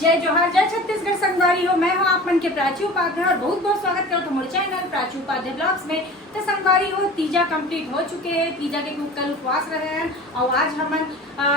जय जोहार, जय छत्तीसगढ़ संगवारी हो। मैं हूँ आप मन के प्राची उपाध्याय और बहुत बहुत स्वागत करो तुम्हारे चैनल प्राची उपाध्याय ब्लॉग्स में। तो संगवारी हो, तीजा कंप्लीट हो चुके हैं। तीजा के कल उपवास रहे हैं और आज हम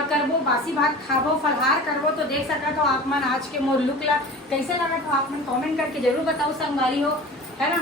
करबो बासी भात खाबो, फलहार करबो। तो देख सकते हो आप मन आज के मोर लुक ला कैसे लगा तो आप मन कमेंट करके जरूर बताओ संगवारी हो, है ना।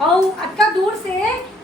और अटका दूर से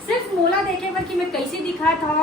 सिर्फ मोला देखे बर कि मैं कैसे दिखा था,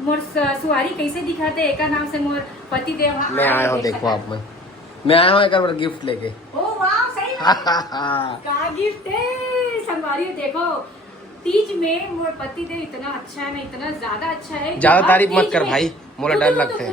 मोर सुहारी कैसे दिखाते एक नाम से मोर पति देव मैं आया हूँ। देखो आप मैं आया हूँ एक बार गिफ्ट लेके। ओ वाह, सही का गिफ्ट है संगवारी। देखो तीज में मोर पति देव इतना अच्छा है ना, इतना ज्यादा अच्छा है। ज्यादा तारीफ मत कर भाई, मोला डर लगता है।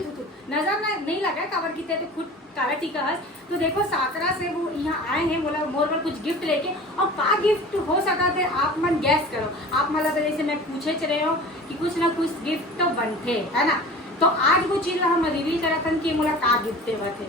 नजर नहीं लगा काबर की तो खुद काला टीका है। तो देखो साकरा से वो यहाँ आए हैं मोला मोर पर कुछ गिफ्ट लेके। और का गिफ्ट हो सका थे आप मन गैस करो। आप मतलब जैसे मैं पूछे रहे हो कि कुछ ना कुछ गिफ्ट तो बनते है ना। तो आज वो चीज हम रिवील करा था कि मोला का गिफ्ट देवा थे,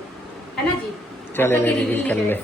है ना जी। चले ले रिवील कर ले।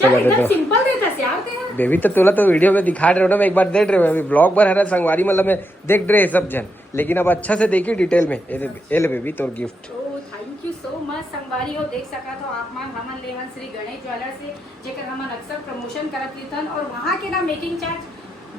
चलो एकदम सिंपल देता से यार तेरा बेबी तो तोला तो वीडियो में दिखा रहे हो ना, मैं एक बार देख रहे हो अभी ब्लॉग पर है संगवारी मतलब में देख रहे सब जन, लेकिन अब अच्छा से देखिए डिटेल में। ये ले बेबी तोर gift. Thank you so much संगवारी हो। देख सका तो आप मन हमन लेवन श्री गणेश ज्वेलर से जेकर हमन अक्सर प्रमोशन करत थन और वहाँ के ना मेकिंग चार्ज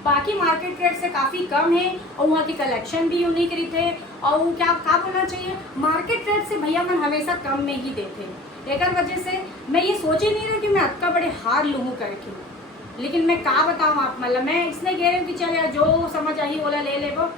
बाकी मार्केट रेट से काफी कम है और वहाँ की कलेक्शन भी यूनिक रहते। और क्या बोलना चाहिए, मार्केट रेट से भैया मन हमेशा कम में ही देते। एक वजह से मैं ये सोच ही नहीं रही कि मैं अक्का बड़े हार लूँ करके, लेकिन मैं का बताऊँ आप मतलब मैं इसने कह रही हूँ कि चल यार जो समझ आई बोला ले ले वो,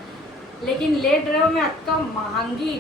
लेकिन ले रहे हो मैं अक्का महंगी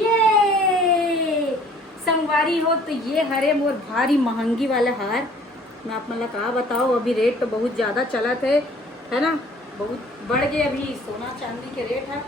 ये संगवारी हो। तो ये हरे मोर भारी महंगी वाला हार मैं आप मतलब का बताओ। अभी रेट तो बहुत ज़्यादा चला थे, है ना, बहुत बढ़ गए अभी सोना चांदी के रेट है।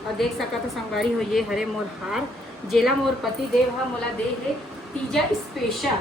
और देख सका तो संगवारी हो ये हरे मोर हार जेला मोर पति देव हा मोला दे है तीजा special.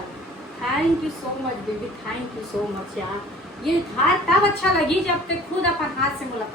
Thank you so much baby, thank you so much यार। ये हार तब अच्छा लगी जब तक खुद अपन हाथ से मोला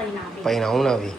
पहनाऊं ना अभी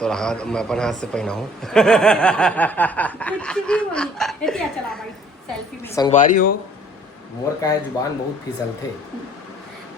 तो हाथ मैं अपन हाथ से पहनाऊं। कुछ भी बोली इतनी अच्छा लगा भाई सेल्फी में। संगवारी हो मोर का है जुबान बहुत फिसल थे,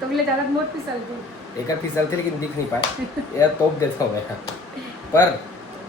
तो बोले ज्यादा मोर फिसल दो एक फिसल थे लेकिन दिख नहीं पाए। यार तोप देता हूँ मैं, पर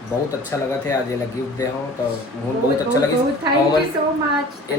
बहुत अच्छा लगा थे आज ये गिफ्ट दे हूँ तो बहुत अच्छा लगी। Thank you so much. ये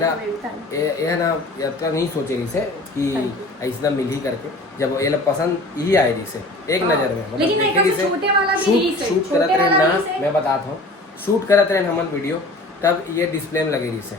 ना यात्रा नहीं सोचे रही से कि ऐसा मिल ही करके जब ये पसंद ही आए रही से एक नजर में मतलब छोटे वाला भी शूट करत रहे ना, मैं बताता हूँ शूट करत रहे हमन वीडियो तब ये डिस्प्ले में लगे रही से।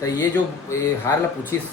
तो ये जो हार ला पूछिस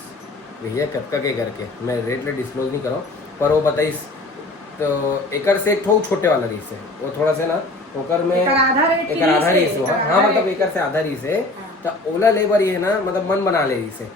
भैया कब के करके मैं रेट ले डिस्क्लोज नहीं करो, पर वो बताइस तो एकर से एक छोटे वाला रही से वो थोड़ा सा ना ओकर में एक आधा रही से हाँ मतलब एकर से आधा रही से। तो ओला ले बार ये ना मतलब मन बना ले रही से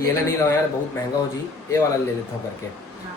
ये ला नहीं लो यार बहुत महंगा हो जी, ये वाला ले लेता हूँ करके।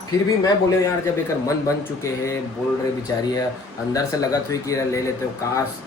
फिर भी मैं बोले यार जब एक मन बन चुके हैं बोल रहे बेचारी है अंदर से लगत हुई कि ले लेते हो काश,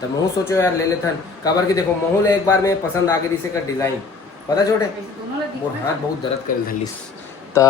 तो महू सोचो यार ले लेते कबर की। देखो महू ले एक बार में पसंद आ गई से का डिजाइन पता छोटे मोर हाथ बहुत दर्द कर धलिस। तो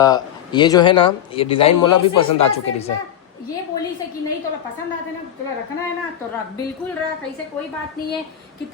ये जो है ना ये डिजाइन मोला भी पसंद आ चुके रही से। ये बोली से कि नहीं तोला पसंद आते ना तोला रखना है ना तो रख, बिल्कुल रख। ऐसे कोई बात नहीं है कि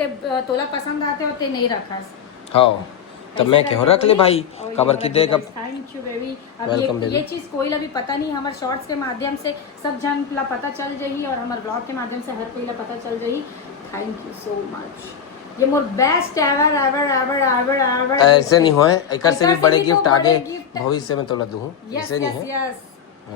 तोला पसंद आते हो ते नहीं रखा। हाँ तो मैं क्यों रख ले भाई कबर की देख। Thank you baby. अब ये चीज कोई ला भी पता नहीं, हमारे शॉर्ट्स के माध्यम से सब जन ला पता चल जाही और हमारे ब्लॉग के माध्यम से हर कोई ला पता चल जाही। Thank you so much. ये मोर best ever ever ever ever ever. ऐसे नहीं होए एकर से भी बड़े गिफ्ट आगे भविष्य में तोला दूं। ऐसे नहीं है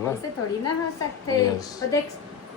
ऐसे थोड़ी ना हो सकते। तो देख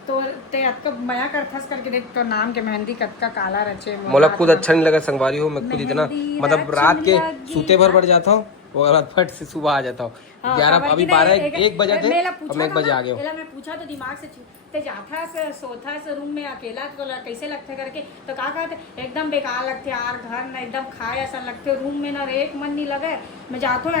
तो ते अतका मया करथस करके देख तो नाम के मेहंदी कतका काला रचे मोला खुद अच्छा नहीं लगा संगवारी हो। मैं खुद इतना मतलब रात के सूते भर बढ़ जाता हूँ और फट से सुबह आ जाता हूँ 11 अभी 1 बजे थे और मैं 1 बजे आ गया हूँ। मैं पूछा तो दिमाग से ते जाथा से सोथा से रूम में अकेला तो कैसे लगते करके तो का कहते एकदम बेकार लगते यार घर ना एकदम खाए ऐसा लगते रूम में ना एक मन नहीं लगे। मैं जाता हूँ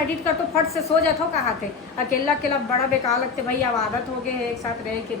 एडिट कर तो फट से सो जाता हूँ कहा थे अकेला अकेला बड़ा बेकार लगते। भाई अब आदत हो गए एक साथ रह के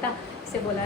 से बोला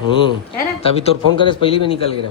है ना तभी तो फोन करे पहले भी निकल गया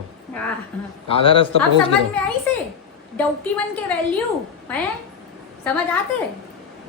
आधा रास्ता पहुंच गया। समझ में आई से डॉक्टी मन के वैल्यू है समझ आते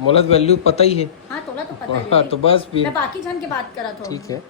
मोला वैल्यू पता ही है। हाँ तोला तो पता है। हाँ तो बस फिर मैं बाकी जन की बात करत हूँ। ठीक है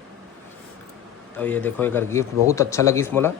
तो ये देखो एक गिफ्ट बहुत अच्छा लगी इस मोला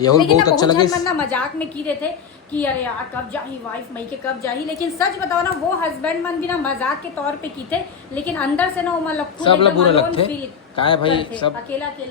ये बहुत अच्छा लगी। लेकिन मजाक में की रहे थे कि अरे यार कब जाही वाइफ मई के कब जाही, लेकिन सच बताओ ना वो हस्बैंड मन भी ना मजाक के तौर पे की थे, लेकिन अंदर से ना वो मतलब सब लोग बुरा लगते काय भाई सब अकेला फील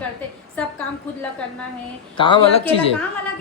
करते सब काम खुद ला करना है। काम अलग चीज है,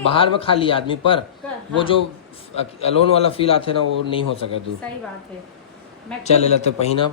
बाहर में खा लिया आदमी पर वो हाँ। जो अलोन वाला फील आते ना वो नहीं हो सके दूर। सही बात है। मैं चले लेते पहिना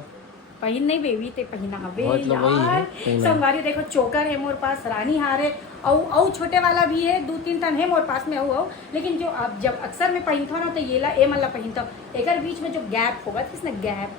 पहिन नहीं बेबी ते पहिनावे मतलब वही है, यार। पहिना। संगवारी देखो चोकर है मोर पास, रानी हार है और छोटे वाला भी है, 2-3 टन है मोर पास में औ लेकिन जो अब जब अक्सर मैं पहनता हूँ ना तो ये ला ए मतलब पहनता हूँ एकर बीच में जो गैप होगा इसने गैप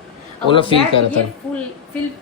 वो फील कर ये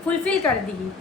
फुलफिल कर दी।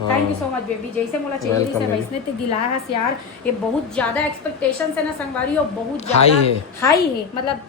Thank you so much baby. जैसे मोला चेहरे से वैसने ते दिलाया है यार। ये बहुत ज्यादा एक्सपेक्टेशन है ना संगवारी और बहुत ज्यादा हाई है मतलब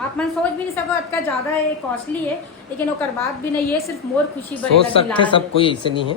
आप मन सोच भी नहीं सको इतना ज्यादा है, कॉस्टली है लेकिन ओकर बाद भी नहीं ये सिर्फ मोर खुशी बनेगा। सोच सकते सब कोई ऐसे नहीं है,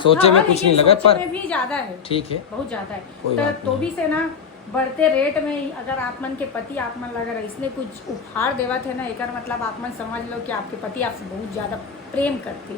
सोचे में कुछ नहीं लगा पर भी ज्यादा है, ठीक है बहुत ज्यादा है। तो भी से ना बढ़ते रेट में अगर आप मन के पति आप मन अगर इसने कुछ उपहार देवा थे ना एकर मतलब आप मन समझ लो कि आपके पति आपसे बहुत ज्यादा प्रेम करते,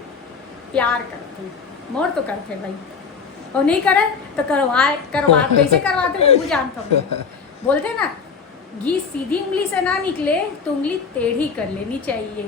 प्यार करते। मोर तो करते भाई और नहीं करे तो करवा कैसे करवाते वो जानता हूँ। बोलते ना घी सीधी उंगली से ना निकले तो उंगली टेढ़ी कर लेनी चाहिए,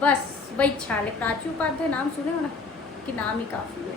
बस वही छाले। प्राची उपाध्याय नाम सुने हो ना कि नाम ही काफी है।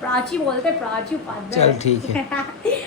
प्राची बोलते प्राची उपाध्याय। चल ठीक है।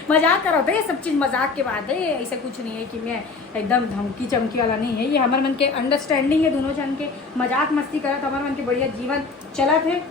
मजाक करो तो ये सब चीज मजाक के बात है, ऐसा कुछ नहीं है कि मैं एकदम धमकी चमकी वाला नहीं है। ये हमारे मन के अंडरस्टैंडिंग है दोनों जन के, मजाक मस्ती करा तो हमारे मन के बढ़िया जीवन चला थे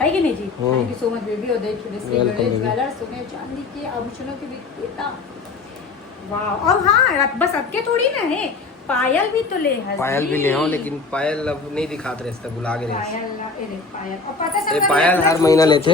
है कि नहीं जी। Thank you so much baby. और देखिए सोने चांदी के आभूषणों के विक्रेता। वाह। और हाँ बस अबके थोड़ी ना है, पायल भी तो ले पायल भी ले आओ लेकिन पायल अब नहीं दिखाते रहे, बुला के पायल और पता चल पायल हर महीना लेते,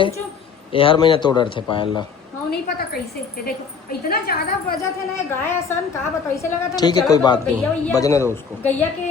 ये हर महीना तोड़ थे पायल ला। हाँ नहीं पता कैसे ये देखो इतना ज्यादा बजट है ना गाय आसान का बता ऐसे लगा था। ठीक है कोई बात नहीं, बजने दो उसको। गैया के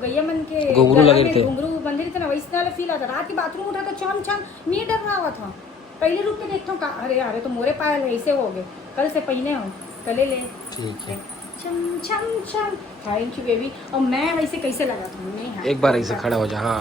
गैया मन के घुंघरू लगे थे, घुंघरू बंधे थे ना वैसे वाला फील आता। रात की बाथरूम उठा तो चम चम नहीं डर रहा हुआ था। पहले रुक के देखता हूँ अरे यार तो मोरे पायल है ऐसे हो गए, कल से पहने हो कले ले। ठीक है चम चम चम। Thank you baby. और मैं वैसे कैसे लगा था नहीं एक बार ऐसे खड़ा हो जा। हाँ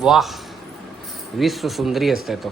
वाह विश्व सुंदरी हस्ते तो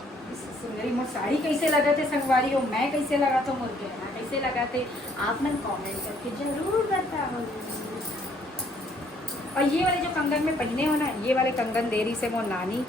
सुंदरी। मोर साड़ी कैसे लगा थे संगवारी और मैं कैसे लगा था मोर गहना कैसे लगा थे आप मन कमेंट करके जरूर बताओ। और ये वाले जो कंगन में पहने हो ना ये वाले कंगन देरी से मोर नानी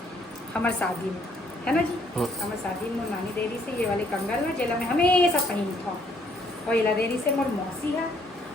हमार शादी में है ना जी, हमार शादी में मोर नानी देरी से ये वाले कंगन ना जेला में हमेशा पहन था। और इला देरी से मोर मौसी है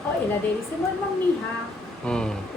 और इला देरी से मोर मम्मी है।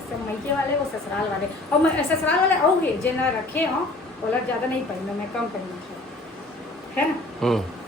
सब मैके वाले वो ससुराल वाले और ससुराल वाले और है जेना रखे हो ओला ज्यादा नहीं पहनना मैं कम पहनना है ना।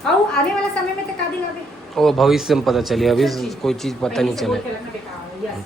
और आने वाला समय में तो कादी लागे ओ भविष्य में पता चले, अभी कोई चीज पता नहीं चले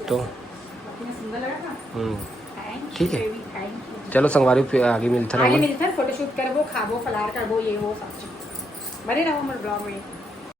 तो सुंदर लगा था। ठीक है चलो संगवारी पे आगे मिलता है फोटोशूट करबो खाबो फलार करबो ये वो सब बने रहो हमारे ब्लॉग में।